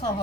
सह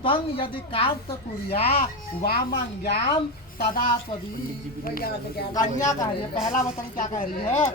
त्वं यदि कांत कुर्या वामांग्याम तदा त्वदि। कन्या कह रही है, पहला वचन क्या कह रही है?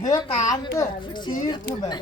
हे कांत, तीर्थ में,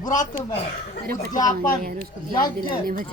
व्रत में, उद्यापन, यज्ञ,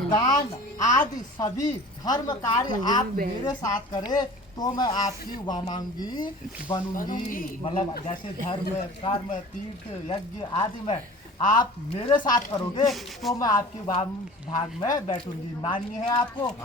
दान आदि सभी धर्म कार्य आप मेरे साथ करें तो मैं आपकी वामांगी बनूंगी। मतलब जैसे धर्म, कर्म, तीर्थ, यज्ञ आदि में आप मेरे साथ करोगे तो मैं आपके वाम भाग में बैठूंगी। मान्य है आपको?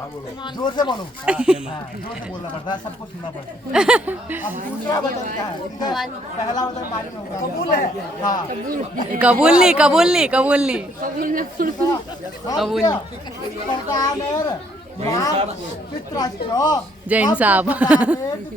जोर से बोलो। जोर से बोलना पड़ता है, सबको सुनना पड़ता है। अब दूसरा वचन क्या है? ठीक है, पहला वचन मान्य होगा, कबूल है। हाँ, कबूल नहीं, कबूल नहीं, कबूल नहीं, कबूल। जैन साहब।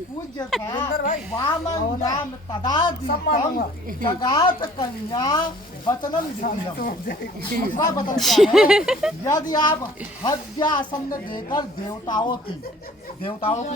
पूज्य जगात कन्या वचनम दूसरा वचन क्या है? यदि आप हव्यासन देकर देवताओं की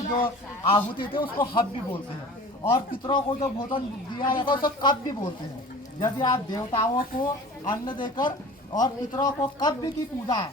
जो आहुति थे उसको हव्य बोलते हैं, और पितरों को जो भोजन दिया जाता है उसको कव्य बोलते हैं। यदि आप देवताओं को अन्न देकर और पितरों को कव्य की पूजा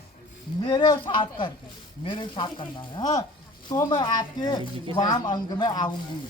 मेरे साथ करना है, हाँ, तो मैं आपके वाम अंग में आऊंगी।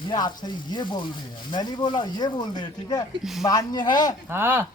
ये आपसे ये बोल रहे हैं, मैं नहीं बोला, ये बोल रहे हैं। ठीक है, मान्य है? हाँ,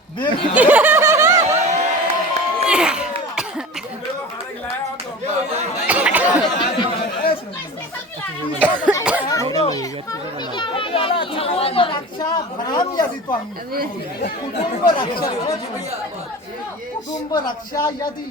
कुटुंब रक्षा यदि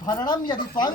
भरणम यदि त्वं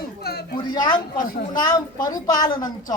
कुर्यां पशूनां परिपालनं च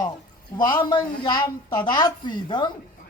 वामंग्यां तदा त्वीदं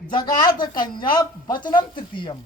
जगात कन्या वचनम तृतीयम।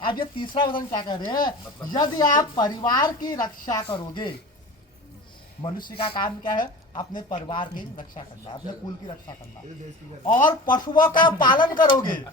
अब ये तीसरा वचन क्या कह रहे हैं? यदि आप परिवार की रक्षा करोगे, मनुष्य का काम क्या है? अपने परिवार की रक्षा करना, अपने कुल की रक्षा करना, और पशुओं का पालन करोगे।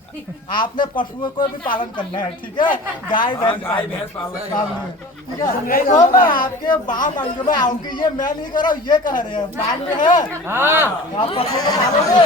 आपने पशुओं को भी पालन करना है, ठीक है, गाय भैंस पालन, ठीक है। तो मैं आपके बाप अंग में आऊंगी। ये मैं नहीं कह रहा हूँ, ये कह रहे हैं। मान्य है? आप पशुओं को पालोगे।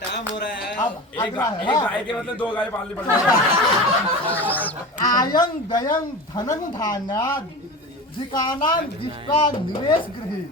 काम हो रहा है। अब अगला है, एक गाय के मतलब 2 गाय पालनी पड़ती है। आयं व्ययं धनं धान्या जिकानां जिष्टा निवेश गृहे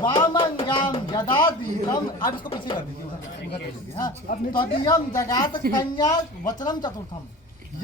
वामंगाम यदा दीर्घम। अब इसको पीछे कर दीजिए, हाँ। तदीयम जगात कन्या वचनम चतुर्थम।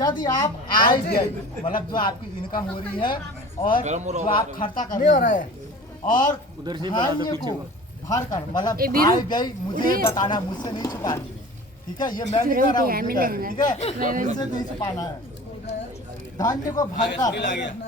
यदि आप आय व्यय, मतलब जो आपकी इनकम हो रही है और जो आप खर्चा कर रहे हैं, और धान्य को भर कर, मतलब आय व्यय मुझे बताना, मुझसे नहीं छुपानी है, ठीक है। ये मैं नहीं कर रहा हूँ, ठीक है, मुझसे नहीं छुपाना है। धान्य को भरकर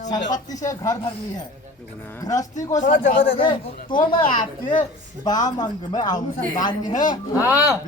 संपत्ति से घर भरनी है, गृहस्थी को संभालोगे तो मैं आपके वाम अंग में आऊंगी। मान्य है? हाँ।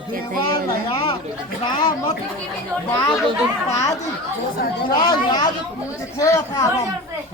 देवालया रामत बागपादि याद पूजते अथावम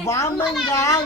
वामंगां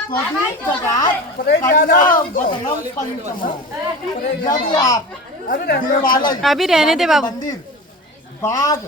त्वदि जगात कन्या वचनम पंचमो। यदि आप देवालय, अभी रहने दे बाबू, मंदिर, बाग,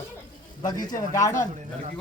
बगीचे में गार्डन,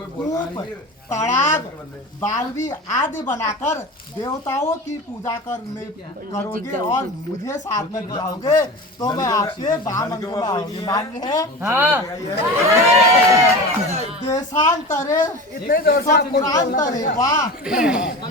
कूप, तड़ाग, बालवी आदि बनाकर देवताओं की पूजा करोगे और मुझे साथ में बुलाओगे तो मैं आपके वाम अंग में आऊंगी। मान्य है? हाँ। देशांतरे सपुरांतरे वा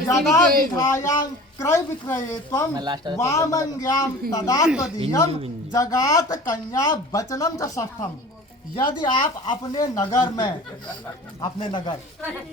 यदा विधायां क्रय विक्रये त्वं वामंग्यां तदा तदीयं जगात कन्या वचनम च षष्ठम। यदि आप अपने नगर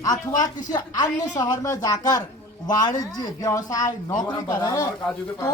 अथवा किसी अन्य शहर में जाकर वाणिज्य, व्यवसाय, नौकरी करें तो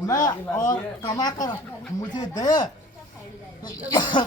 मैं और कमा कर मुझे दे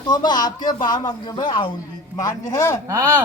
तो मैं आपके वाम अंग में आऊंगी। मान्य है? हाँ।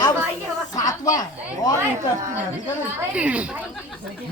अब 7वां और इंटरेस्टिंग है, ठीक है।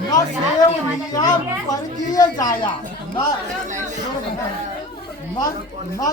न सेव नियम परकीय जाया, न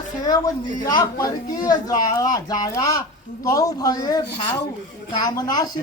सेव निया परकीय जाया तो भये भाव कामनाशी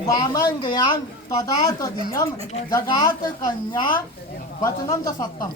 वामंगयां तदा तदीयम जगात कन्या वचनम च सत्यम।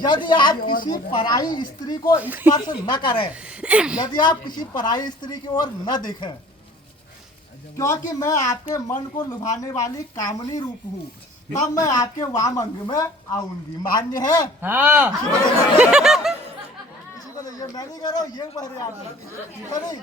यदि आप किसी पराई स्त्री को स्पर्श न करें, यदि आप किसी पराई स्त्री की ओर न देखें, क्योंकि मैं आपके मन को लुभाने वाली कामनी रूप हूँ, तब मैं आपके वाम अंग में आऊंगी। मान्य है? हाँ। ये मैं नहीं कह रहा हूँ, ये कह रहे आप, ठीक है नहीं?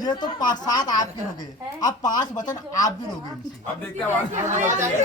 ये तो 5-7 आपके हो गए, अब 5 वचन आप भी लोगे इनसे। अब देखते हैं आवाज कौन निकालती है।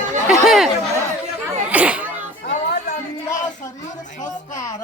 क्रीड़ा शरीर संस्कार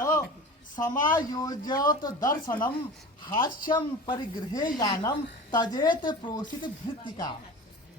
समायोजत दर्शनम हास्यम परिगृहे यानम तजेत प्रोषित भृतिका।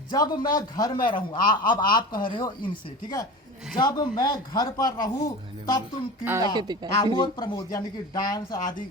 जब मैं घर में रहूं, अब आप कह रहे हो इनसे, ठीक है? जब मैं घर पर रहूं तब तुम क्रीड़ा आमोद प्रमोद यानी कि डांस आदि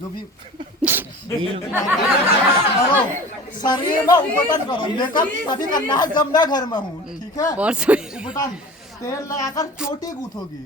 जो भी करो, शरीर में उबटन करो, मेकअप तभी करना है जब मैं घर में हूँ, ठीक है? उबटन तेल लगाकर चोटी गूंथोगी,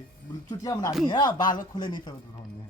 चुटिया बनानी है, बाल खुले नहीं होंगे,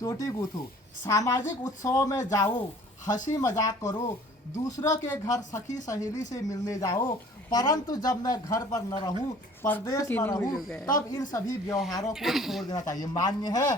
चोटी गूंथो, सामाजिक उत्सवों में जाओ, हंसी मजाक करो, दूसरों के घर सखी सहेली से मिलने जाओ, परंतु जब मैं घर पर न रहूं, परदेश में रहूं, तब इन सभी व्यवहारों को छोड़ देना चाहिए। मान्य है?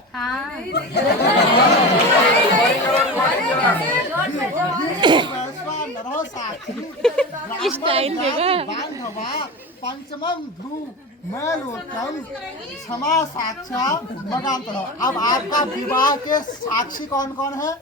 पंचमम ध्रुव मैलोचन क्षमा साक्षा मगांतर। अब आपका विवाह के साक्षी कौन कौन है?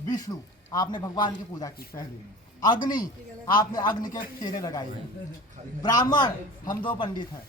विष्णु, आपने भगवान की पूजा की पहले। अग्नि, आपने अग्नि के फेरे लगाए हैं। ब्राह्मण, हम 2 पंडित हैं।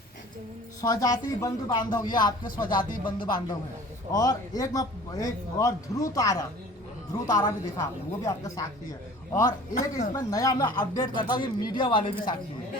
स्वजाति बंधु बांधव, ये आपके स्वजाति बंधु बांधव हैं। और एक और ध्रुव तारा भी देखा आपने, वो भी आपका साक्षी है। और एक इसमें नया मैं अपडेट करता हूँ, ये मीडिया वाले भी साक्षी हैं,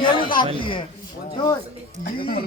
ये भी साक्षी है। तो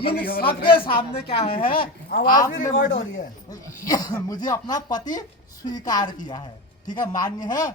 इन सबके सामने क्या है, आपने मुझे अपना पति स्वीकार किया है, ठीक है? मान्य है?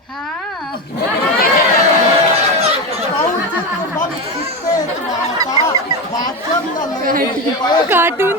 कार्टून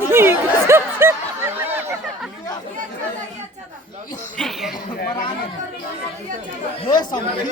हे समझी,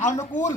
अनुकूल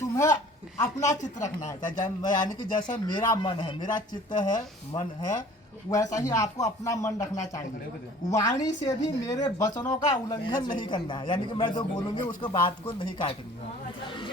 तुम्हें अपना चित्त रखना है, यानी कि जैसे मेरा मन है, मेरा चित्त है, मन है, वैसा ही आपको अपना मन रखना चाहिए। वाणी से भी मेरे वचनों का उल्लंघन नहीं करना है, यानी कि मैं जो बोलूंगी उसको बात को नहीं काटनी है,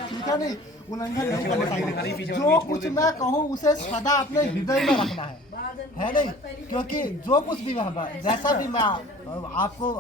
ठीक है? नहीं, उल्लंघन नहीं करना चाहिए। जो कुछ मैं कहूँ उसे सदा अपने हृदय में रखना है नहीं? क्योंकि जो कुछ भी जैसा भी मैं आपको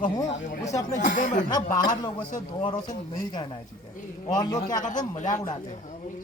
कहूँ उसे अपने हृदय में रखना, बाहर लोगों से औरों से नहीं कहना है, ठीक है? और लोग क्या करते हैं, मजाक उड़ाते हैं,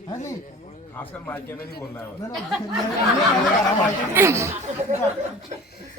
है नहीं? खासकर मायके में नहीं बोलना है।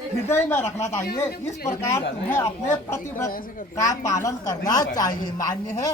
हृदय में रखना चाहिए। इस प्रकार तुम्हें अपने प्रतिव्रत का पालन करना चाहिए। मान्य है?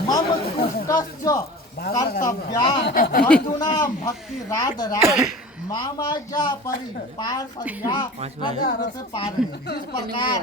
मम तुष्टश्च कर्तव्या अर्जुना भक्ति राध राध मामाज्ञा परिपार्षया प्रतिव्रत पारण। जिस प्रकार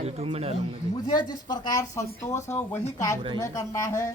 मुझे जिस प्रकार संतोष हो वही कार्य तुम्हें करना है।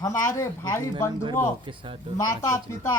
हमारे भाई बंधुओं, माता पिता,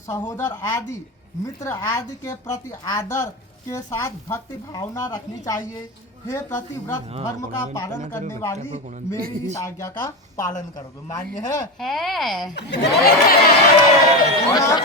सहोदर आदि मित्र आदि के प्रति आदर के साथ भक्ति भावना रखनी चाहिए। हे प्रतिव्रत धर्म का पालन करने वाली, मेरी इस आज्ञा का पालन करोगे। मान्य है?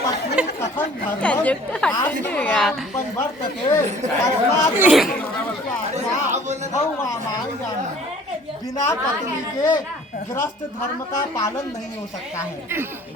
पत्नी कथन धर्म परिवर्तते बिना पत्नी के ग्रस्त धर्म का पालन नहीं हो सकता है।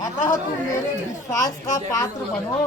अतः तुम मेरे विश्वास का पात्र बनो।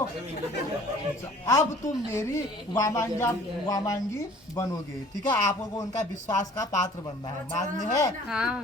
अब तुम मेरी वामांगी बनोगे, ठीक है? आपको उनका विश्वास का पात्र बनना है। मान्य है?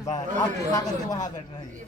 बस आप उठा करके वहाँ बैठ रहे हैं।